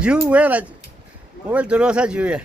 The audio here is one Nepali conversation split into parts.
You where like mobile duro sa you ya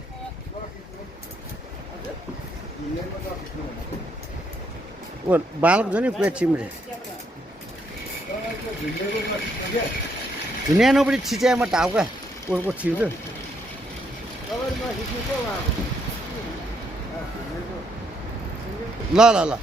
वो बालक जो नि पुरा चिम्रे दुनिया नपरि छिच्यामा टाउका ओरको छिर्छ ल ल ल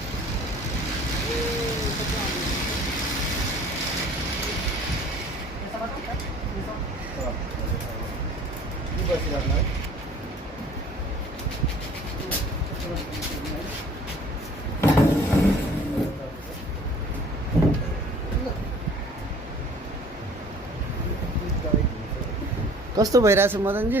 कस्तो भइरहेछ मदनजी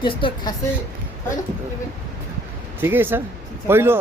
त्यस्तो खासै हैन ठिकै छ पहिलो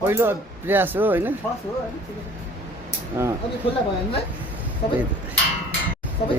पहिलो प्रयास हो हैन फस हो हैन ठिकै छ अनि खुल्ला भयो हैन सबै सबै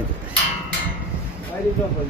अहिले ल भयो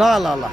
ल ल ल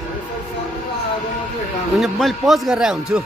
उनी मैले पज गरेर हुन्छु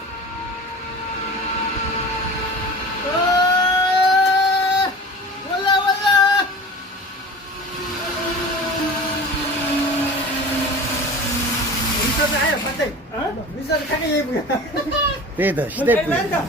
त्यही त सिधै पुग्यो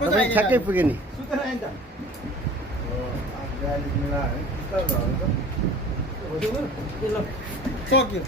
तपाईँ ठ्याक्कै पुग्यो नि सक्यो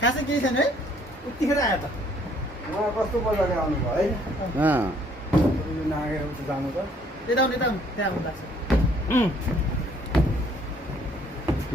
खासै केही छैन है उतिखेर आयो त कस्तो बजारले आउनु भयो है नागेर जानु त त्यता त्यहाँ आउनु लाग्छ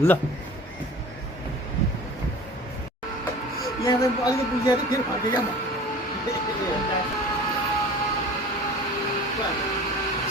ल यहाँ त अलिकति बुझ्यो अरे फेरि फर्केका म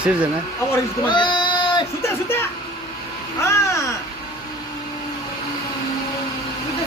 सिर्जना अब अरू यस्तो सुता सुता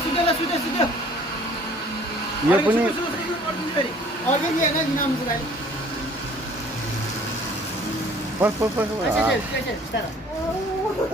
सुता सुता सुता यो पनि अघि नि होइन नाम्छु गाडी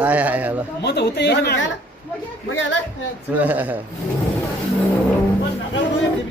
आयो आयो ल म त उतै म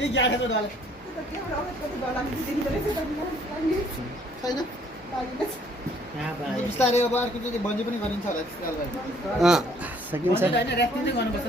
फेरि ग्यास छ डरले छैन बिस्तारै अब अर्कोचोटि भन्जी पनि गरिन्छ होला त्यस्तो खालको सकिन्छ होइन ऱ्याफ्टिङ चाहिँ गर्नुपर्छ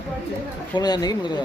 खोल्न जाने कि मुर्को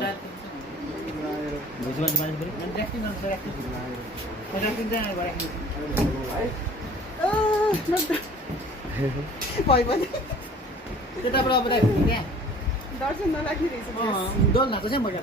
ऱ्याफ्टिङ गर्नुपर्छ ऱ्याफ्टिङ चाहिँ भयो भने त्यताबाट अब ऱ्याफ्टिङ त्यहाँ दर्शन नलाग्ने रहेछ डर लाग्छ चाहिँ मजा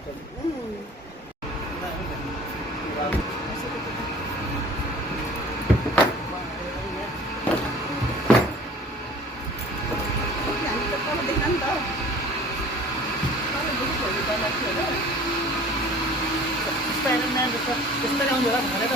स्पाइडरम्यान जस्तो त्यस्तै आउँछ होला भनेर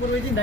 भनिदिन्छ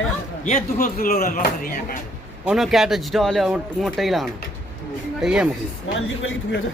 यहाँ दुःख लौरा लसरी यहाँ ono kata jito ale mo taila ono tayem लिक पनि ठुलो छ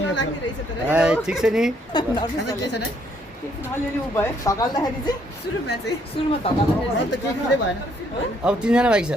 नलाग्ने रहेछ तर ai ठीक छ नि खाना के छ नि अलिअलि उ भयो धकाल्दाखेरि चाहिँ सुरुमा धकाल्दाखेरि त केही कुरै भएन अब 3 जना बाँकी छ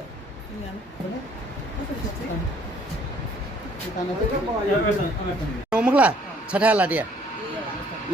मुखला छठा लाटिया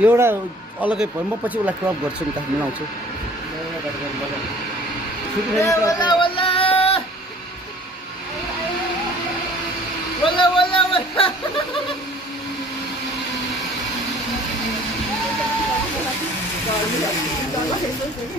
एउटा अलगै भयो म पछि उसलाई क्रप गर्छु नि त मिलाउँछु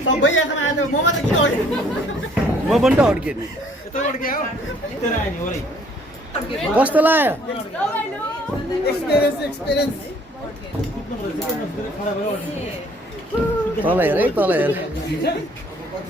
सबै यहाँसम्म आएर ममा त किन अड्यो म पनि त अड्के नि यत्रो अड्क्यो यस्तो आयो नि होरै कस्तो लाग्यो एक्सपिरियन्स तल हेर है तल हेर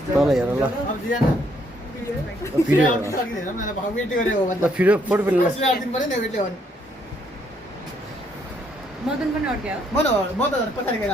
तल हेर ल अब दिएन भिडियो सकिँदैन मलाई भाउ वेट गरे हो ल भिडियो फोटो पनि ल दिन पनि नै वेटले हो नि मदन पनि अड्क्यो म त पछाडि गएर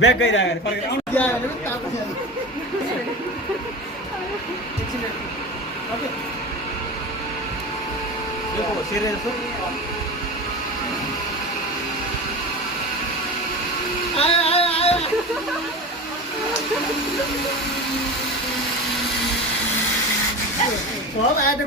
ब्याग गइरहेको फर्केर आउनु सिरियस सब आएर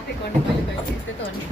आफै गर्ने कहिले कहिले त्यस्तै त हो नि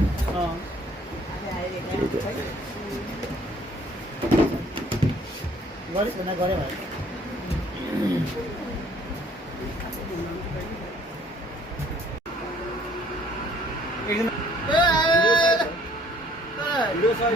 गरिस् भने गरे भयो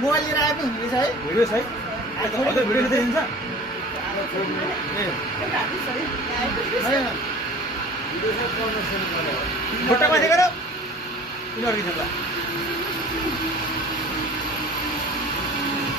मोबाइल लिएर आए पनि हुँदैछ है भिडियो छ है अझै भिडियो दिन्छ खुट्टा माथि गर किन अड्किन्छ त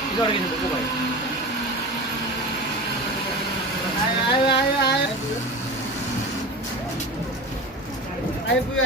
किन अड्किन्छ त को भयो आइपुग्यो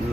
ल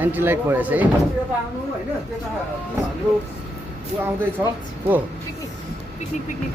एन्टी लाइट परेछ है आउँदैछ को पिकनिक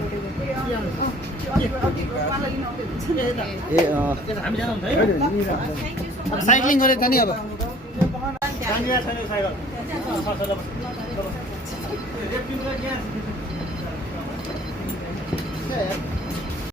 ए हामी जानु है साइक्लिङ गरेर जाने अब छैन साइकल